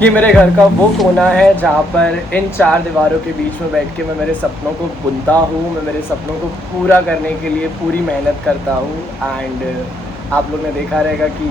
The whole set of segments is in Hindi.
ये मेरे घर का वो कोना है जहाँ पर इन चार दीवारों के बीच में बैठ के मैं मेरे सपनों को बुनता हूँ, मैं मेरे सपनों को पूरा करने के लिए पूरी मेहनत करता हूँ। एंड आप लोग ने देखा रहेगा कि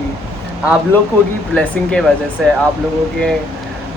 आप लोगों की ब्लेसिंग के वजह से, आप लोगों के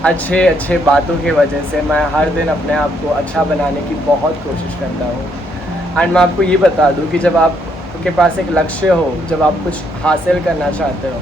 अच्छे अच्छे बातों के वजह से मैं हर दिन अपने आप को अच्छा बनाने की बहुत कोशिश करता हूँ। एंड मैं आपको ये बता दूँ कि जब आपके पास एक लक्ष्य हो, जब आप कुछ हासिल करना चाहते हो,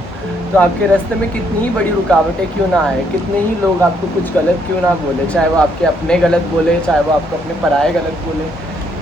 तो आपके रास्ते में कितनी ही बड़ी रुकावटें क्यों ना आए, कितने ही लोग आपको कुछ गलत क्यों ना बोले, चाहे वो आपके अपने गलत बोले, चाहे वो आपको अपने पराये गलत बोले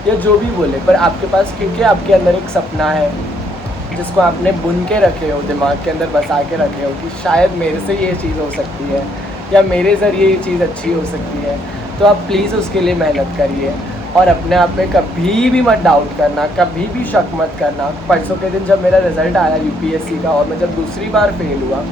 या जो भी बोले, पर आपके पास क्योंकि आपके अंदर एक सपना है जिसको आपने बुन के रखे हो, दिमाग के अंदर बसा के रखे हो कि शायद मेरे से ये चीज़ हो सकती है या मेरे ज़रिए ये चीज़ अच्छी हो सकती है, तो आप प्लीज़ उसके लिए मेहनत करिए और अपने आप में कभी भी मत डाउट करना, कभी भी शक मत करना। परसों के दिन जब मेरा रिज़ल्ट आया यूपीएससी का और मैं जब दूसरी बार फेल हुआ,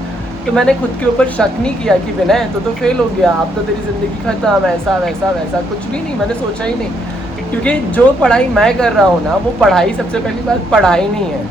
तो मैंने खुद के ऊपर शक नहीं किया कि विनय तो फेल हो गया, अब तो तेरी ज़िंदगी ख़त्म, ऐसा वैसा वैसा कुछ भी नहीं, मैंने सोचा ही नहीं। क्योंकि जो पढ़ाई मैं कर रहा हूँ ना, वो पढ़ाई, सबसे पहली बात पढ़ाई नहीं है,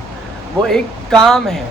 वो एक काम है।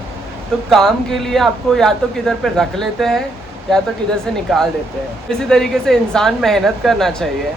तो काम के लिए आपको या तो किधर पे रख लेते हैं या तो किधर से निकाल देते हैं। इसी तरीके से इंसान मेहनत करना चाहिए।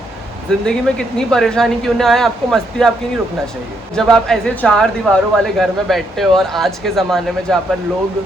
ज़िंदगी में कितनी परेशानी क्यों ना आए, आपको मस्ती आपकी नहीं रुकना चाहिए। जब आप ऐसे चार दीवारों वाले घर में बैठते हो और आज के ज़माने में जहाँ पर लोग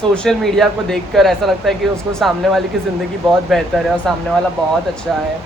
सोशल मीडिया को देखकर ऐसा लगता है कि उसको सामने वाले की ज़िंदगी बहुत बेहतर है और सामने वाला बहुत अच्छा है,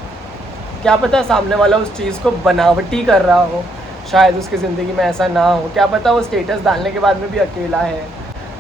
क्या पता सामने वाला उस चीज़ को बनावटी कर रहा हो, शायद उसकी ज़िंदगी में ऐसा ना हो, क्या पता वो स्टेटस डालने के बाद में भी अकेला है।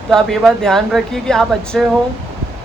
तो आप ये बात ध्यान रखिए कि आप अच्छे हो,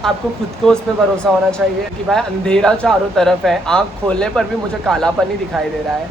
आपको खुद को उस पर भरोसा होना चाहिए कि भाई अंधेरा चारों तरफ है, आँख खोलने पर भी मुझे कालापन ही दिखाई दे रहा है,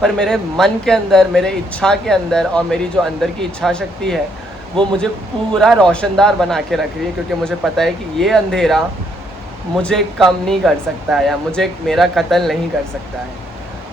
पर मेरे मन के अंदर, मेरे इच्छा के अंदर और मेरी जो अंदर की इच्छा शक्ति है वो मुझे पूरा रोशनदार बना के रख रही है, क्योंकि मुझे पता है कि ये अंधेरा मुझे कम नहीं कर सकता है या मुझे मेरा कत्ल नहीं कर सकता है।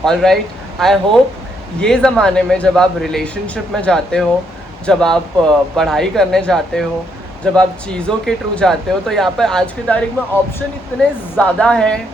ऑलराइट, आई होप ये ज़माने में जब आप रिलेशनशिप में जाते हो, जब आप पढ़ाई करने जाते हो, जब आप चीज़ों के थ्रू जाते हो, तो यहाँ पर आज की तारीख में ऑप्शन इतने ज़्यादा है,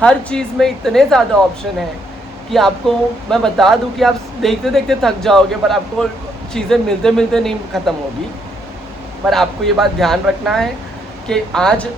हर चीज़ में इतने ज़्यादा ऑप्शन है कि आपको मैं बता दूँ कि आप देखते देखते थक जाओगे, पर आपको चीज़ें मिलते मिलते नहीं ख़त्म होगी। पर आपको ये बात ध्यान रखना है कि आज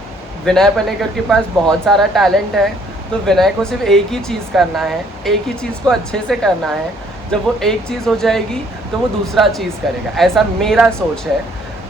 विनय पनेकर के पास बहुत सारा टैलेंट है, तो विनय को सिर्फ एक ही चीज़ करना है, एक ही चीज़ को अच्छे से करना है। जब वो एक चीज़ हो जाएगी तो वो दूसरा चीज़ करेगा, ऐसा मेरा सोच है।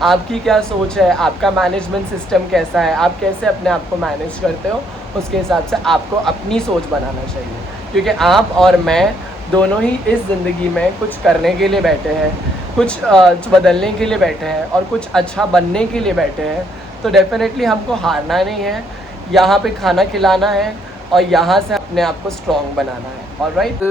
आपकी क्या सोच है, आपका मैनेजमेंट सिस्टम कैसा है, आप कैसे अपने आप को मैनेज करते हो, उसके हिसाब से आपको अपनी सोच बनाना चाहिए। क्योंकि आप और मैं दोनों ही इस ज़िंदगी में कुछ करने के लिए बैठे हैं, कुछ बदलने के लिए बैठे हैं और कुछ अच्छा बनने के लिए बैठे हैं। तो डेफिनेटली हमको हारना नहीं है, यहाँ पे खाना खिलाना है और यहाँ से अपने आप को स्ट्रॉन्ग बनाना है। ऑलराइट,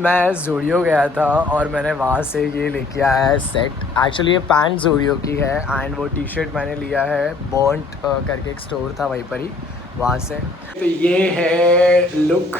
मैं ज़ूडियो गया था और मैंने वहाँ से ये लेके आया है सेट। एक्चुअली ये पैंट ज़ूडियो की है एंड वो टी शर्ट मैंने लिया है बॉन्ट करके एक स्टोर था वहीं पर ही, वहाँ से। तो ये है लुक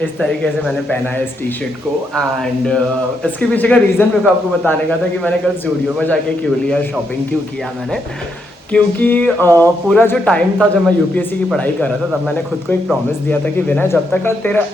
इस तरीके से मैंने पहना है इस टी शर्ट को। एंड इसके पीछे का रीज़न मेरे को आपको बताने का था कि मैंने कल स्टूडियो में जाके क्यों लिया, शॉपिंग क्यों किया मैंने, क्योंकि पूरा जो टाइम था जब मैं यूपीएससी की पढ़ाई कर रहा था तब मैंने खुद को एक प्रॉमिस दिया था कि विनय जब तक तेरा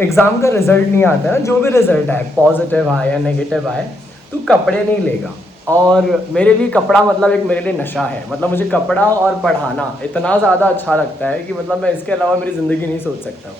एग्ज़ाम का रिजल्ट नहीं आता है, जो भी रिजल्ट आए पॉजिटिव आए या नेगेटिव आए, तू कपड़े नहीं लेगा। और मेरे लिए कपड़ा मतलब एक मेरे लिए नशा है। मतलब मुझे कपड़ा और पढ़ाना इतना ज़्यादा अच्छा लगता है कि मतलब मैं इसके अलावा मेरी ज़िंदगी नहीं सोच सकता हूँ।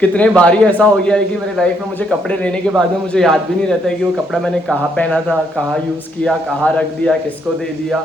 कितने बार ही ऐसा हो गया है कि मेरे लाइफ में मुझे कपड़े लेने के बाद में मुझे याद भी नहीं रहता है कि वो कपड़ा मैंने कहाँ पहना था, कहाँ यूज़ किया, कहाँ रख दिया, किसको दे दिया,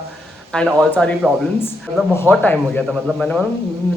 एंड ऑल सारी प्रॉब्लम्स। मतलब बहुत टाइम हो गया था। मतलब मैंने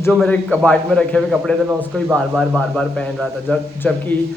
जो मेरे कबाट में रखे हुए कपड़े थे मैं उसको ही बार बार पहन रहा था, जबकि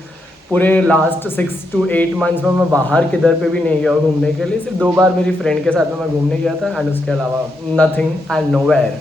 पूरे लास्ट 6 to 8 मंथ्स में मैं बाहर किधर पे भी नहीं गया घूमने के लिए। सिर्फ 2 बार मेरी फ्रेंड के साथ में मैं घूमने गया था एंड उसके अलावा नथिंग एंड नोवेयर।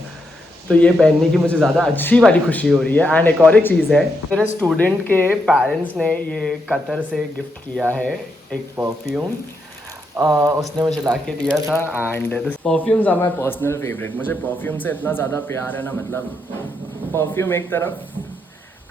तो ये पहनने की मुझे ज़्यादा अच्छी वाली खुशी हो रही है। एंड एक और एक चीज़ है, मेरे स्टूडेंट के पेरेंट्स ने ये कतर से गिफ्ट किया है एक परफ्यूम। उसने मुझे ला के दिया था and this perfumes are my personal favourite. मुझे परफ्यूम से इतना ज़्यादा प्यार है ना, मतलब परफ्यूम एक तरफ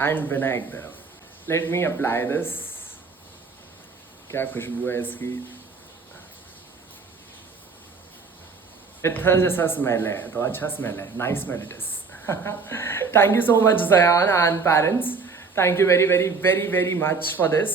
एंड विनय एक तरफ। Let me apply this. क्या खुशबू है इसकी, इथर जैसा स्मेल है, तो अच्छा स्मेल है, nice smell it is. Thank you so much Jayan and parents, thank you very very very very much for this,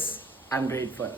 I am grateful.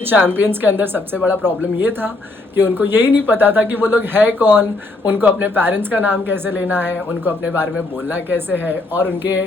Champions के अंदर सबसे बड़ा प्रॉब्लम ये था कि उनको यही नहीं पता था कि वो लोग है कौन, उनको अपने पेरेंट्स का नाम कैसे लेना है, उनको अपने बारे में बोलना कैसे है, और उनके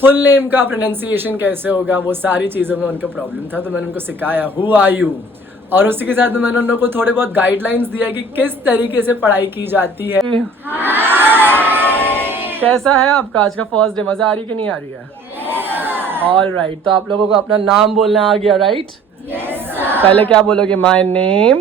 फुल नेम का प्रोनाउंसिएशन कैसे होगा, वो सारी चीज़ों में उनको प्रॉब्लम था। तो मैंने उनको सिखाया हु आर यू, और उसी के साथ में मैंने उन लोगों को थोड़े बहुत गाइडलाइंस दिया कि किस तरीके से पढ़ाई की जाती है। कैसा है आपका आज का फर्स्ट डे, मज़ा आ रही कि नहीं आ रही है? ऑल राइट, तो आप लोगों को अपना नाम बोलना आ गया, राइट? पहले क्या बोलोगे? My name,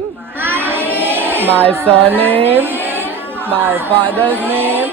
my surname, my father's name.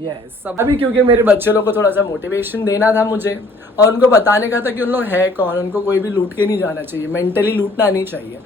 Yes, अभी क्योंकि मेरे बच्चे लोग को थोड़ा सा मोटिवेशन देना था मुझे, और उनको बताने का था कि उन लोग है कौन, उनको कोई भी लूट के नहीं जाना चाहिए, मेंटली लूटना नहीं चाहिए।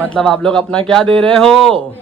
मतलब आप लोग अपना क्या दे रहे हो?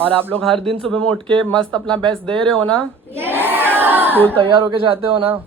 और आप लोग हर दिन सुबह में उठ के मस्त अपना बेस्ट दे रहे हो ना? स्कूल तैयार होके जाते हो ना?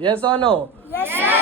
Yes or no? Yes, sir.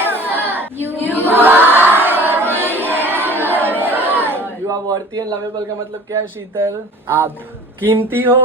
You are worthy and lovable का मतलब क्या है शीतल? आप कीमती हो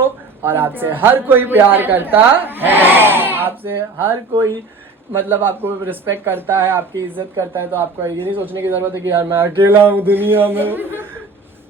और आपसे हर कोई प्यार करता है, आपसे हर कोई मतलब आपको रिस्पेक्ट करता है, आपकी इज्जत करता है। तो आपको ये नहीं सोचने की जरूरत है कि यार मैं अकेला हूँ दुनिया में।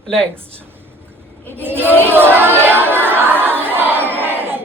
Next,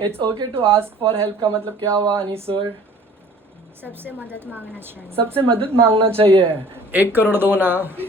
it's okay to ask for help का मतलब क्या हुआ अनीस सर? सबसे मदद मांगना चाहिए। सबसे मदद मांगना चाहिए। 1 करोड़ दो ना,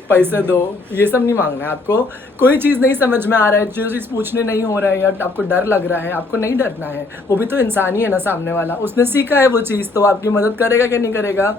पैसे दो, ये सब नहीं मांगना है आपको। कोई चीज़ नहीं समझ में आ रहा है, जो चीज़ पूछने नहीं हो रहा है या आपको डर लग रहा है, आपको नहीं डरना है। वो भी तो इंसान ही है ना सामने वाला, उसने सीखा है वो चीज़, तो आपकी मदद करेगा कि नहीं करेगा?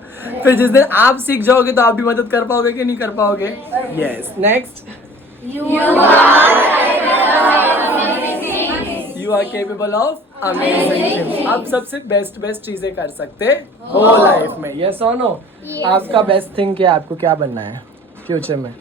फिर जिस दिन आप सीख जाओगे तो आप भी मदद कर पाओगे कि नहीं कर पाओगे? Yes, next, you are capable of amazing. आप सबसे बेस्ट चीजें कर सकते हो लाइफ में। यस और नो? आपका बेस्ट थिंग क्या है? आपको क्या बनना है फ्यूचर में?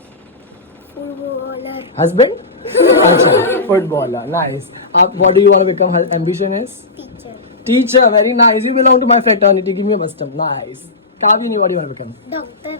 फुटबॉलर। हस्बैंड? अच्छा, फुटबॉलर, नाइस। आप what do you want to become? Ambition is teacher. Teacher, very nice. You belong to my fraternity, give me a bust up, nice. Kabini, what do you want to become? Doctor.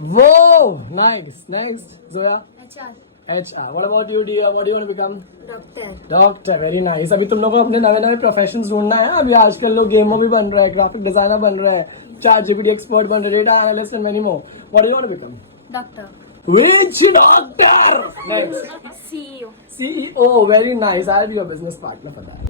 वो nice. Next, Zoya? HR. HR. What about you, dear? What do you want to become? Doctor. Doctor, very nice. अभी तुम लोगों को अपने नए नए प्रोफेशंस ढूंढना है। अभी आजकल लोग गेमर भी बन रहे हैं, ग्राफिक डिजाइनर बन रहे हैं, चैट जीपीटी एक्सपर्ट बन रहे हैं, data analyst and many more. What do you want to become? Doctor. Which doctor? Next. CEO। CEO, very nice. I'll be your business partner for that.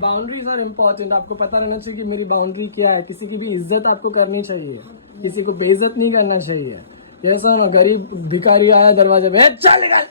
Boundaries are important. आपको पता रहना चाहिए कि मेरी बाउंड्री क्या है। किसी की भी इज्जत आपको करनी चाहिए, किसी को बेइज्जत नहीं करना चाहिए। ऐसा ना गरीब भिखारी आया दरवाजे पे चल निकल,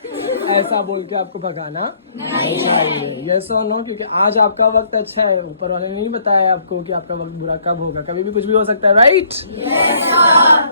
ऐसा बोल के आपको भगाना नहीं चाहिए। यस और नो? क्योंकि आज आपका वक्त अच्छा है, ऊपर वाले ने नहीं बताया आपको कि आपका वक्त बुरा कब होगा, कभी भी कुछ भी हो सकता है, राइट?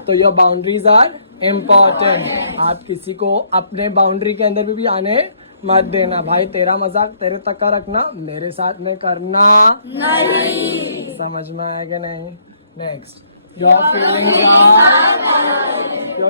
तो योर बाउंड्रीज आर इम्पोर्टेंट। आप किसी को अपने बाउंड्री के अंदर भी आने मत देना। भाई तेरा मजाक तेरे तक का रखना, मेरे साथ में करना नहीं। समझ में आया कि नहीं? Next, your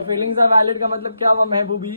feelings are valid का मतलब क्या हुआ? महबूबी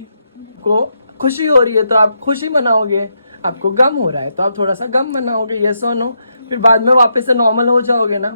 को खुशी हो रही है तो आप खुशी मनाओगे, आपको गम हो रहा है तो आप थोड़ा सा गम मनाओगे, यस और नो। फिर बाद में वापस से नॉर्मल हो जाओगे ना।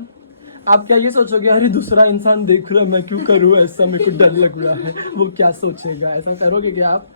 आप क्या ये सोचोगे अरे दूसरा इंसान देख रहा है, मैं क्यों करूँ ऐसा, मेरे को डर लग रहा है, वो क्या सोचेगा, ऐसा करोगे क्या आप?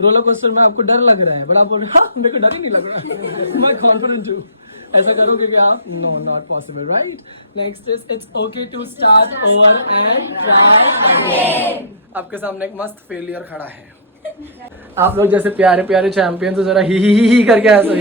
रोलर कोस्टर में आपको डर लग रहा है बट आप बोल रहे हाँ मेरे को डर ही नहीं लग रहा, मैं कॉन्फिडेंट हूँ, ऐसा करोगे क्या आप? No, not possible, right? Next is it's okay to start over and try again. आपके सामने एक मस्त फेलियर खड़ा है। आप लोग जैसे प्यारे प्यारे चैंपियन तो जरा ही करके हंसो,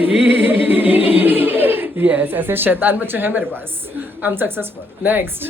यस, ऐसे शैतान बच्चे हैं मेरे पास। I am successful. Next,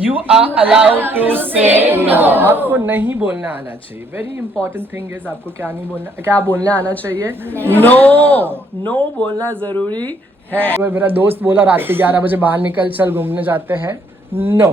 you are allowed to say no. आपको नहीं बोलना आना चाहिए। वेरी इंपॉर्टेंट थिंग इज आपको क्या नहीं बोलना, क्या बोलने आना चाहिए? नो। नो बोलना जरूरी है। मेरा दोस्त बोला रात के 11 बजे बाहर निकल, चल घूमने जाते हैं। नो।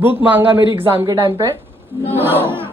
बुक मांगा मेरी एग्जाम के टाइम पे। नो।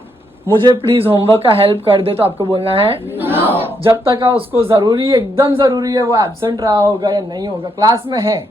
मुझे प्लीज होमवर्क का हेल्प कर दे तो आपको बोलना है no. जब तक उसको जरूरी, एकदम जरूरी है, वो एब्सेंट रहा होगा या नहीं होगा, क्लास में है,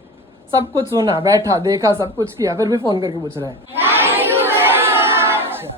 सब कुछ सुना, बैठा, देखा, सब कुछ किया, फिर भी फोन करके पूछ रहा है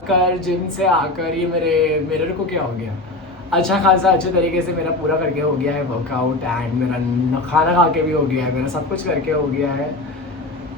कर जिम से आकर ही मेरे मिरर को क्या हो गया, अच्छा खासा अच्छे तरीके से मेरा पूरा करके हो गया है वर्कआउट, एंड मेरा खाना खा के भी हो गया है, मेरा सब कुछ करके हो गया है।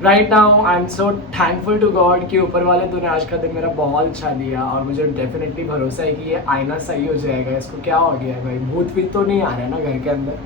Right now I am so thankful to God कि ऊपर वाले तूने आज का दिन मेरा बहुत अच्छा दिया, और मुझे डेफिनेटली भरोसा है कि ये आईना सही हो जाएगा। इसको क्या हो गया है भाई, भूत भी तो नहीं आ रहा है ना घर के अंदर।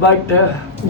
बट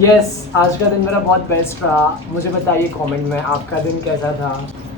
यस, आज का दिन मेरा बहुत बेस्ट रहा। मुझे बताइए कमेंट में आपका दिन कैसा था।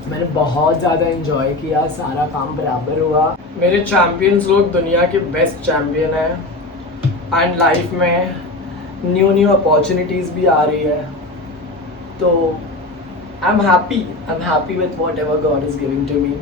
मैंने बहुत ज़्यादा इन्जॉय किया, सारा काम बराबर हुआ। मेरे चैम्पियंस लोग दुनिया के बेस्ट चैम्पियन हैं, एंड लाइफ में न्यू अपॉर्चुनिटीज़ भी आ रही है, तो I'm happy with whatever God is giving to me,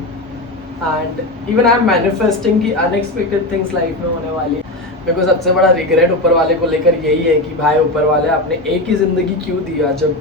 and even I'm manifesting कि unexpected things life में होने वाली है। मेरे को सबसे बड़ा रिग्रेट ऊपर वाले को लेकर यही है कि भाई ऊपर वाले आपने एक ही ज़िंदगी क्यों दिया, जब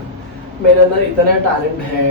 मेरे अंदर इतना टैलेंट है,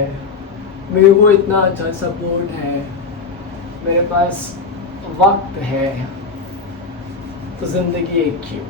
मेरे को इतना अच्छा सपोर्ट है, मेरे पास वक्त है, तो ज़िंदगी एक क्यों।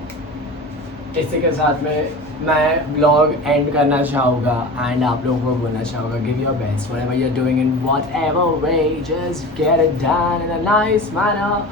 इसी के साथ में मैं ब्लॉग एंड करना चाहूँगा, एंड आप लोगों को बोलना चाहूँगा give your best whatever you are doing in whatever way, just get it done in a nice manner,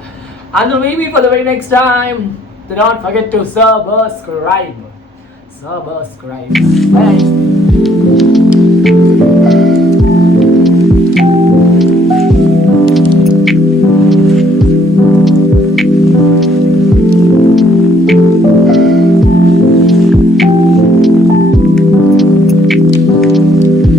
and maybe for the very next time do not forget to subscribe. Bye.